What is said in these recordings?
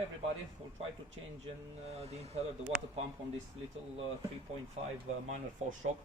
Hi everybody, we'll try to change the impeller, the water pump on this little 3.5 minor 4-stroke.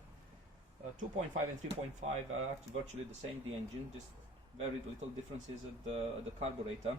2.5 and 3.5 are actually virtually the same, the engine, just very little differences at the carburetor.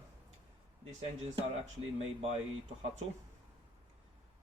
These engines are actually made by Tohatsu.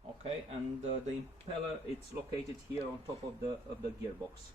Okay, and the impeller, it's located here on top of the gearbox.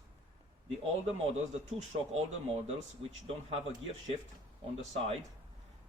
The older models, the 2-stroke older models, which don't have a gear shift on the side,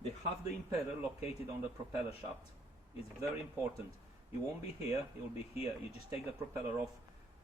they have the impeller located on the propeller shaft. It's very important. It won't be here, it will be here. You just take the propeller off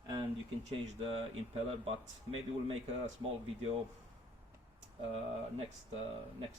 and you can change the impeller, but maybe we'll make a small video next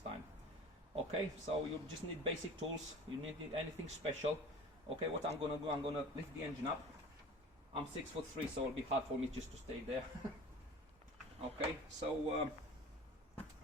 time. Okay, so you just need basic tools. You need anything special. Okay, what I'm gonna do, I'm gonna lift the engine up. I'm 6'3", so it'll be hard for me just to stay there. Okay, so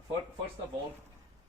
first of all,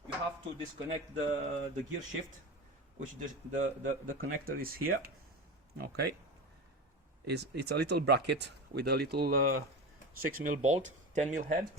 you have to disconnect the gear shift, which the connector is here. Okay, it's a little bracket with a little 6mm bolt, 10mm head.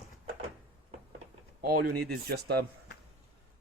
All you need is just a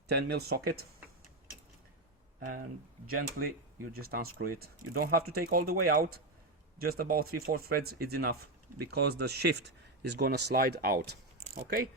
10mm socket, and gently you just unscrew it. You don't have to take all the way out, just about 3-4 threads is enough, because the shift is gonna slide out. Okay,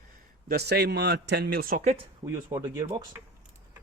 the same 10mm socket we use for the gearbox.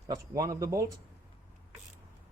That's one of the bolts.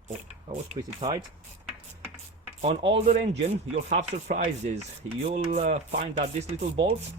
Oh, that was pretty tight. On older engine, you'll have surprises. You'll find that these little bolts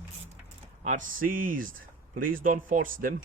are seized. Please don't force them.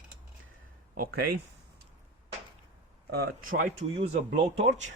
Okay. Try to use a blowtorch.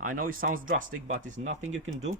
I know it sounds drastic, but it's nothing you can do,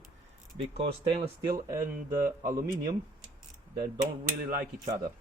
because stainless steel and aluminium, they don't really like each other.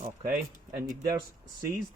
Okay, and if they're seized,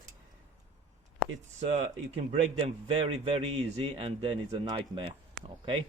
it's you can break them very easy, and then it's a nightmare. Okay,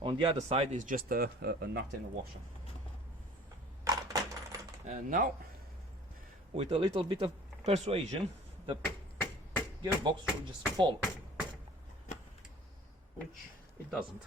on the other side is just a nut and a washer. And now, with a little bit of persuasion, the gearbox will just fall, which it doesn't.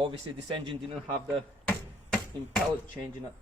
Obviously this engine didn't have the impeller change in a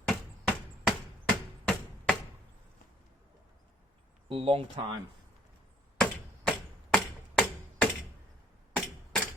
long time.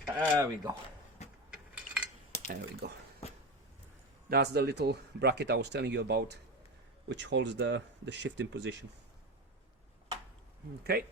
There we go. There we go. That's the little bracket I was telling you about, which holds the shifting position. Okay.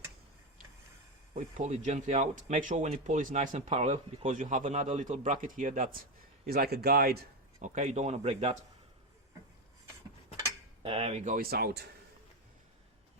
We pull it gently out. Make sure when you pull it's nice and parallel, because you have another little bracket here that is like a guide. Okay, you don't want to break that. There we go, it's out.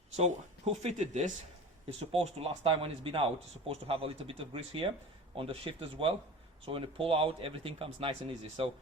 So who fitted this? It's supposed to, last time when it's been out, it's supposed to have a little bit of grease here on the shift as well. So when you pull out, everything comes nice and easy. So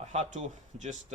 I had to just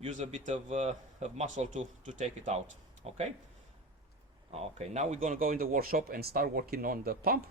use a bit of muscle to take it out. Okay. Okay, now we're going to go in the workshop and start working on the pump,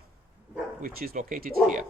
which is located here.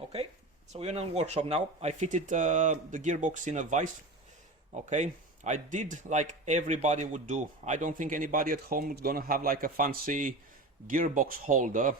Okay, so we're in the workshop now. I fitted the gearbox in a vise. Okay, I did like everybody would do. I don't think anybody at home is going to have like a fancy gearbox holder,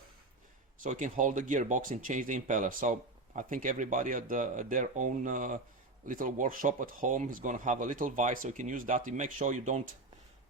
so you can hold the gearbox and change the impeller. So I think everybody at their own little workshop at home is going to have a little vise, so you can use that to make sure you don't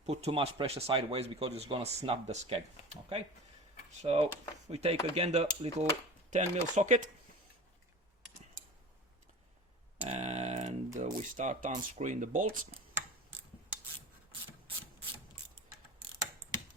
put too much pressure sideways, because it's going to snap the skeg. Okay, so we take again the little 10mm socket, and we start unscrewing the bolts.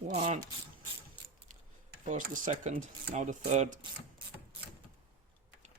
One, first the second, now the third,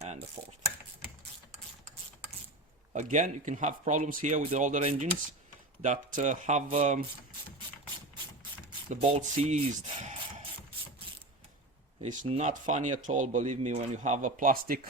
and the fourth. Again, you can have problems here with the older engines that have the bolt seized. It's not funny at all, believe me, when you have a plastic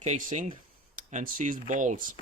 casing and seized bolts.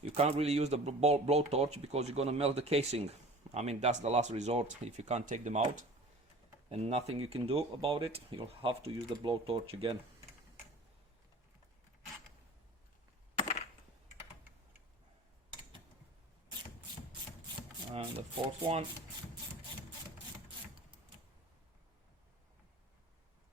You can't really use the blowtorch, because you're going to melt the casing. I mean, that's the last resort if you can't take them out, and nothing you can do about it. You'll have to use the blowtorch again. And the fourth one.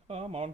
Come on.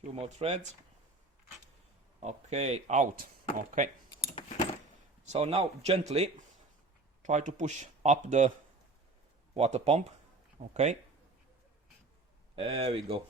Few more threads. Okay, out. Okay. So now gently try to push up the water pump. Okay. There we go.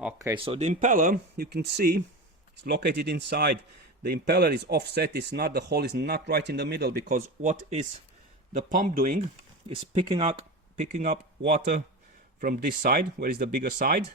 Okay, so the impeller, you can see, it's located inside. The impeller is offset, it's not, the hole is not right in the middle, because what is the pump doing is picking up water from this side, where is the bigger side,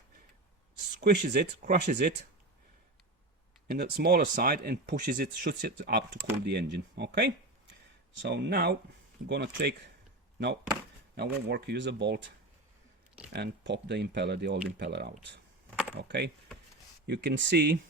squishes it, crushes it in the smaller side, and pushes it, shoots it up to cool the engine. Okay, so now I'm gonna take, no, that won't work, use a bolt and pop the impeller, the old impeller out. Okay, you can see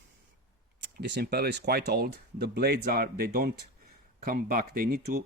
this impeller is quite old. The blades they don't come back, they need to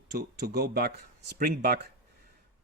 go back, spring back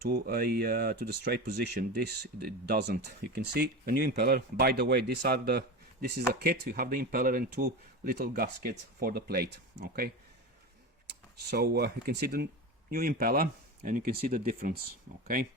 to the straight position. This it doesn't. You can see a new impeller. By the way, this is a kit. You have the impeller and two little gaskets for the plate. Okay, so you can see the new impeller and you can see the difference. Okay,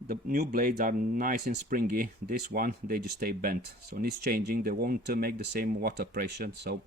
the new blades are nice and springy. This one, they just stay bent, so needs changing. They won't make the same water pressure, so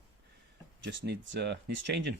just needs changing.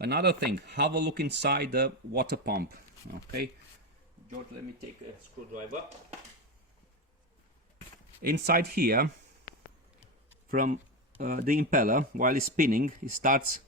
Another thing, have a look inside the water pump. Okay, George, let me take a screwdriver. Inside here, from the impeller, while it's spinning, it starts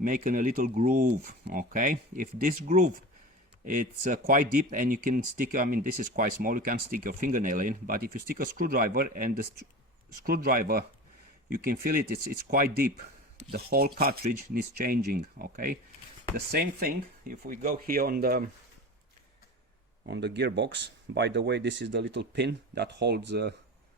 making a little groove. Okay, if this groove, it's quite deep and you can stick, I mean this is quite small, you can stick your fingernail in, but if you stick a screwdriver and the screwdriver, you can feel it, it's quite deep. The whole cartridge needs changing. Okay, the same thing if we go here on the gearbox. By the way, this is the little pin that holds the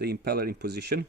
impeller in position.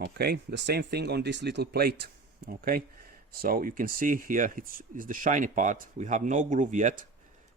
Okay, the same thing on this little plate. Okay, so you can see here it's the shiny part. We have no groove yet.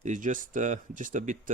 It's just a bit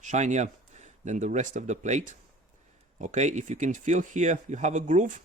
shinier than the rest of the plate. Okay, if you can feel here you have a groove,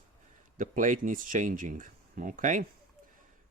the plate needs changing. Okay,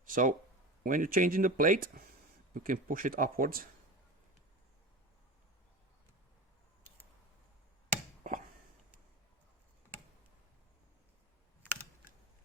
so when you're changing the plate, you can push it upwards.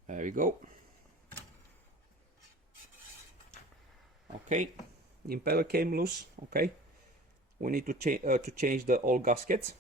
There we go. Okay, the impeller came loose. Okay, we need to change the old gaskets,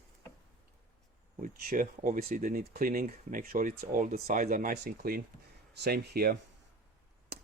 which obviously they need cleaning. Make sure it's all the sides are nice and clean. Same here.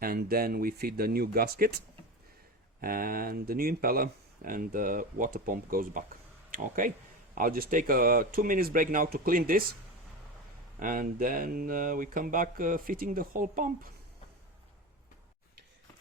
And then we feed the new gasket and the new impeller, and the water pump goes back. Okay, I'll just take a 2 minutes break now to clean this, and then we come back fitting the whole pump.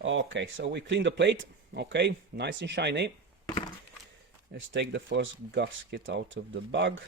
Okay, so we clean the plate. Okay, nice and shiny. Let's take the first gasket out of the bag.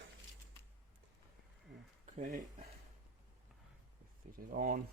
Okay, fit it on.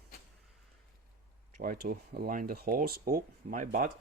Try to align the holes. Oh, my bad.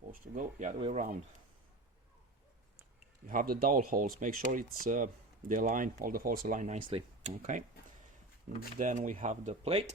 Supposed to go the other way around. You have the dowel holes. Make sure it's they align, all the holes align nicely. Okay. And then we have the plate.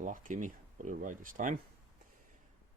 Lucky me, put it right this time.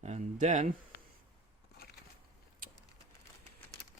And then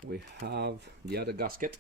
we have the other gasket.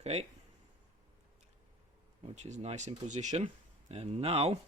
Okay, which is nice in position. And now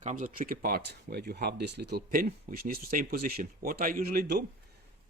comes a tricky part where you have this little pin which needs to stay in position. What I usually do,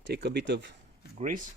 take a bit of grease,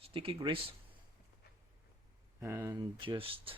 sticky grease, and just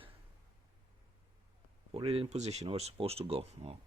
put it in position where it's supposed to go.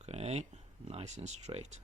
Okay, nice and straight.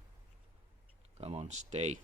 Come on, stay.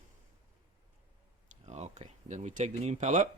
Okay, then we take the new impeller.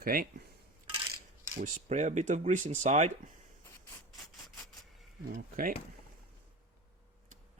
Okay, we spray a bit of grease inside. Okay,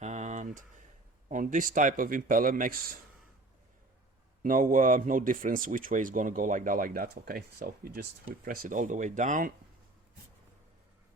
and on this type of impeller makes no difference which way it's gonna go, like that. Okay, so we press it all the way down,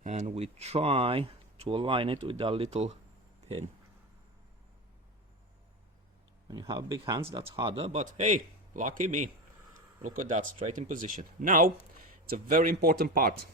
and we try to align it with that little pin. When you have big hands, that's harder, but hey, lucky me. Look at that, straight in position. Now, it's a very important part.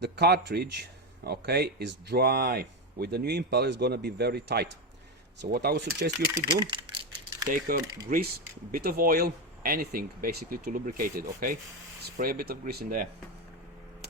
The cartridge, okay, is dry. With the new impeller, it's gonna be very tight. So what I would suggest you to do, take a grease, a bit of oil, anything basically to lubricate it, okay? Spray a bit of grease in there.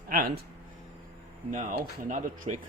And now another trick,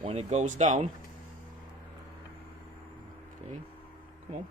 when it goes down, okay, come on.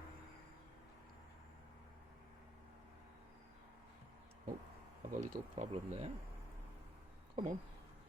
Oh, have a little problem there. Come on,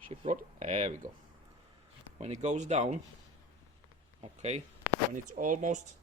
shift rod, there we go. When it goes down, okay, when it's almost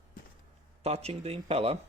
touching the impeller,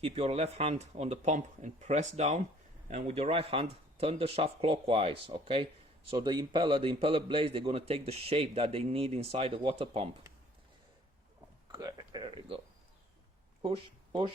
keep your left hand on the pump and press down, and with your right hand turn the shaft clockwise, okay? So the impeller blades, they're going to take the shape that they need inside the water pump. Okay, there we go. Push, push.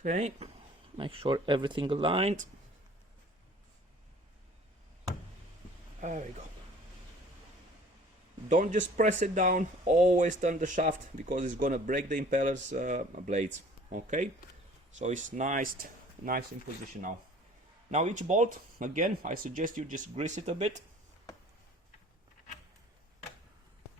Okay, make sure everything aligned. There we go. Don't just press it down, always turn the shaft, because it's gonna break the impeller's blades. Okay, so it's nice in position now. Now each bolt, again, I suggest you just grease it a bit.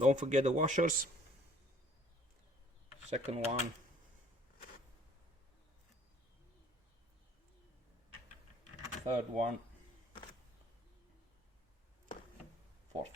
Don't forget the washers. Second one. Third one. Fourth.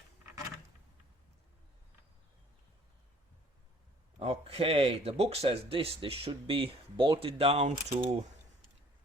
Okay, the book says this should be bolted down to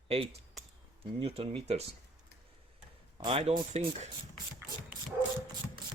8 Newton meters. I don't think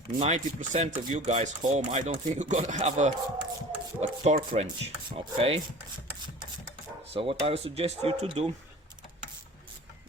90% of you guys home, I don't think you're gonna have a torque wrench, okay? So what I would suggest you to do,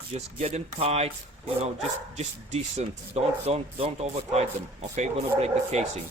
just get them tight, you know, just decent. Don't over tight them, okay? You're gonna break the casing.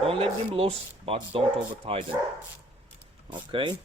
Don't let them loose, but don't over tie them, okay?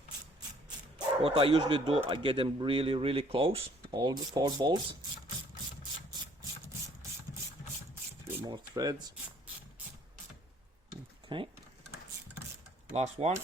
What I usually do, I get them really close, all the 4 bolts. Few more threads. Okay. Last one.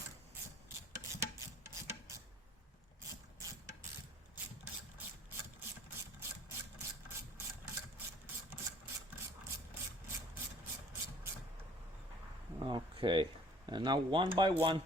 Okay, and now one by one,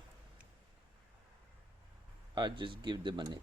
I just give them a nip.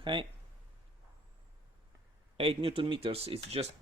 Okay, 8 Newton meters is just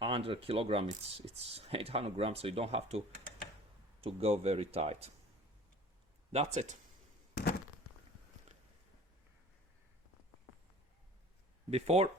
under a kilogram. It's 800 grams, so you don't have to go very tight. That's it.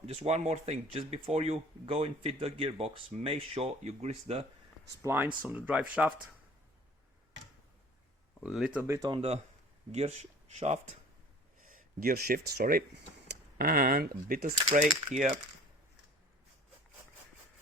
Just one more thing, just before you go and fit the gearbox, make sure you grease the splines on the drive shaft, a little bit on the gear shift, sorry, and a bit of spray here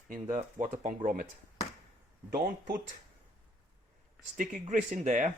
in the water pump grommet. Don't put sticky grease in there,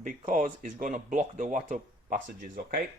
because it's gonna block the water passages, okay?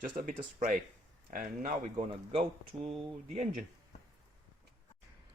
Just a bit of spray. And now we're gonna go to the engine.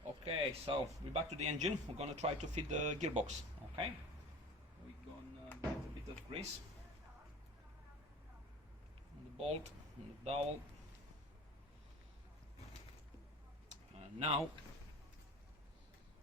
Okay, so we're back to the engine. We're gonna try to fit the gearbox, okay? We're gonna get a bit of grease on the bolt, on the dowel. And now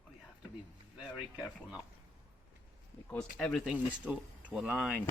we have to be very careful now, because everything needs to align.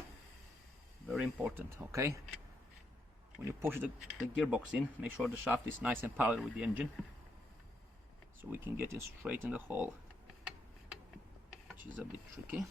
Very important, okay? When you push the gearbox in, make sure the shaft is nice and parallel with the engine, so we can get it straight in the hole, which is a bit tricky.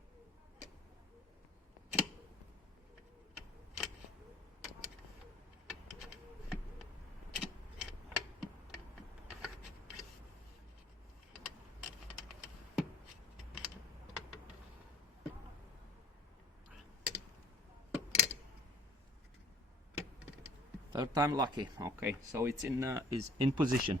Third time lucky. Okay, so it's is in position.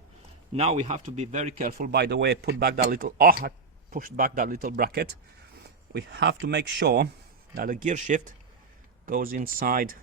Now we have to be very careful. By the way, I pushed back that little bracket. We have to make sure that the gear shift goes inside.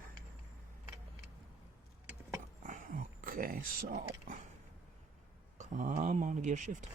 Okay, so Come on, gear shift.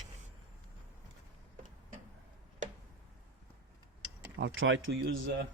I'll try to use a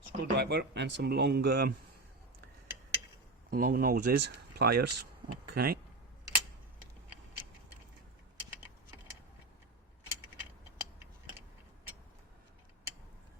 screwdriver and some long noses, pliers. Okay.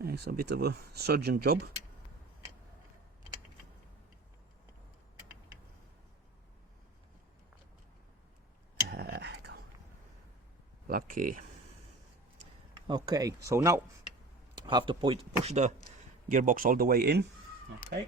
It's a bit of a surgeon job. Lucky. Okay, so now I have to push the gearbox all the way in. Okay.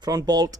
Front bolt,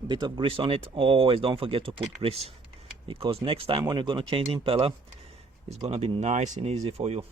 a bit of grease on it. Always don't forget to put grease, because next time when you're going to change the impeller, it's going to be nice and easy for you.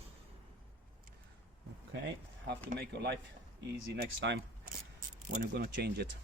Okay, have to make your life easy next time when you're going to change it.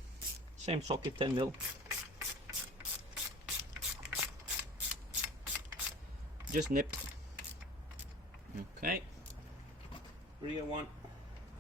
Same socket, 10mm. Just nipped. Okay. Rear one.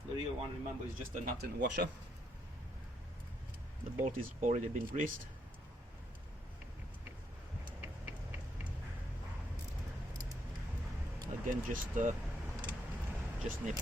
The rear one, remember, is just a nut and washer. The bolt is already been greased. Again, just nip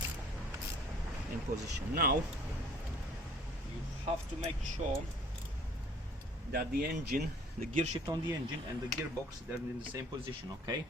in position. Now you have to make sure that the engine, the gear shift on the engine and the gearbox, they're in the same position. Okay,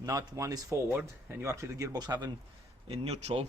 not one is forward and you actually the gearbox have in neutral,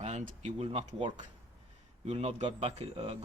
and it will not work. You will not go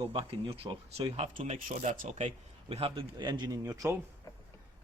back in neutral. So you have to make sure that's okay. We have the engine in neutral.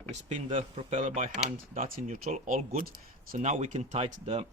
We spin the propeller by hand. That's in neutral. All good. So now we can tighten the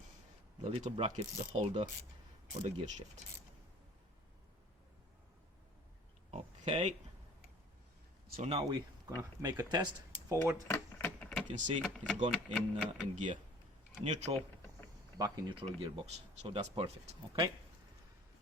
little bracket, the holder for the gear shift. Okay. So now we're gonna make a test. Forward. You can see it's gone in gear. Neutral. Back in neutral gearbox. So that's perfect. Okay.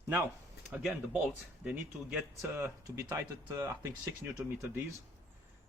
Now, again, the bolts, they need to get to be tightened, I think 6 Nm these.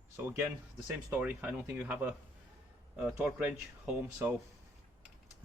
So again, the same story. I don't think you have a torque wrench home, so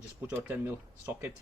just put your 10mm socket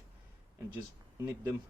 and just nip them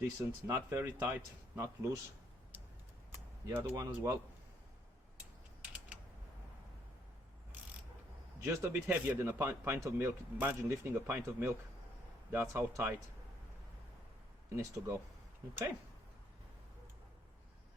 decent, not very tight, not loose. The other one as well. Just a bit heavier than a pint of milk. Imagine lifting a pint of milk. That's how tight it needs to go. Okay.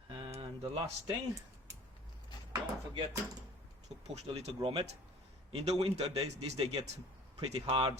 And the last thing, don't forget to push the little grommet. In the winter days, they get pretty hard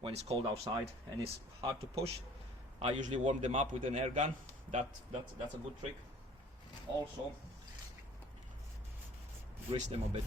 when it's cold outside and it's hard to push. I usually warm them up with an air gun. That's a good trick. Also, grease them a bit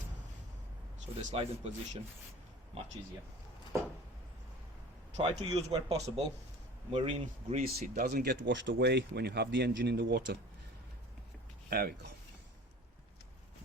so they slide in position much easier. Try to use where possible marine grease. It doesn't get washed away when you have the engine in the water. There we go.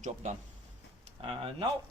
Job done. Now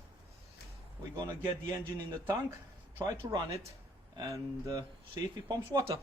we're gonna get the engine in the tank, try to run it and see if it pumps water.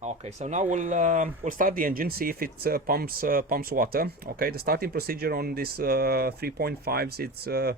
Okay, so now we'll start the engine, see if it pumps water. Okay, the starting procedure on this 3.5s,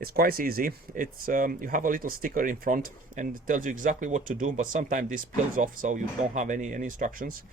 it's quite easy. It's you have a little sticker in front and it tells you exactly what to do, but sometimes this peels off, so you don't have any instructions.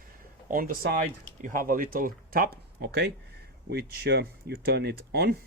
On the side you have a little tap, okay, which you turn it on.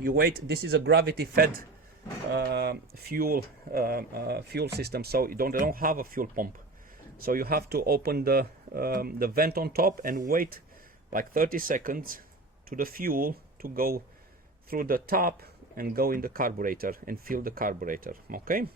You wait. This is a gravity fed fuel system, so they don't have a fuel pump. So you have to open the vent on top and wait like 30 seconds to the fuel to go through the tap and go in the carburetor and fill the carburetor. Okay.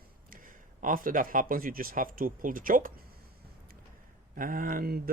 After that happens, you just have to pull the choke and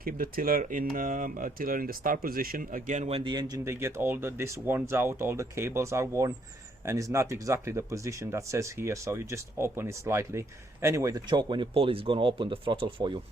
keep the tiller in the start position. Again, when the engine they get all this worn out, all the cables are worn, and it's not exactly the position that says here, so you just open it slightly. Anyway, the choke, when you pull, is going to open the throttle for you.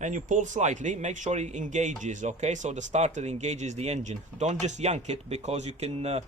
And you pull slightly, make sure it engages, okay? So the starter engages the engine. Don't just yank it, because you can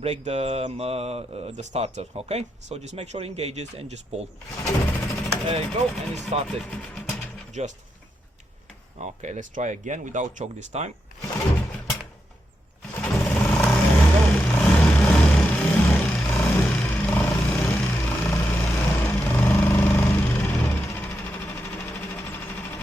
break the starter, okay? So just make sure it engages and just pull. There you go, and it started. Just. Okay, let's try again without choke this time.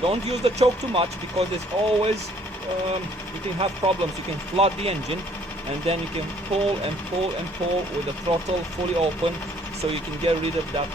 Don't use the choke too much, because there's always you can have problems. You can flood the engine, and then you can pull and pull and pull with the throttle fully open, so you can get rid of that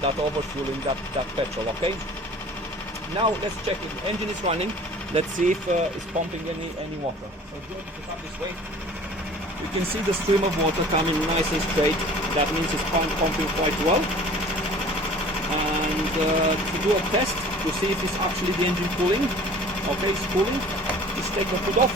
that overfueling, that petrol. Okay. Now let's check if the engine is running. Let's see if it's pumping any water. So if you come this way, you can see the stream of water coming nice and straight. That means it's pumping quite well. And to do a test to see if it's actually the engine cooling. Okay, it's cooling. Just take the hood off.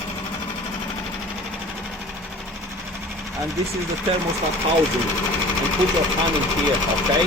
And this is the thermostat housing. And put your hand in here. Okay,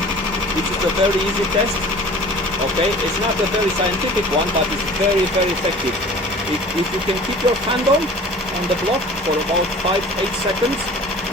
this is a very easy test. Okay, it's not a very scientific one, but it's very, very effective. If you can keep your hand on the block for about 5-8 seconds,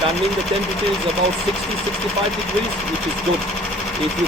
that means the temperature is about 60-65 degrees, which is good. If you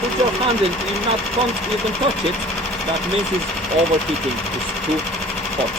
put your hand in, you can touch it, that means it's overheating, it's too hot.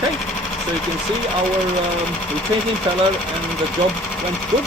Okay, so you can see we changed the impeller and the job went good,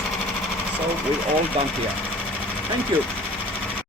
so we're all done here. Thank you.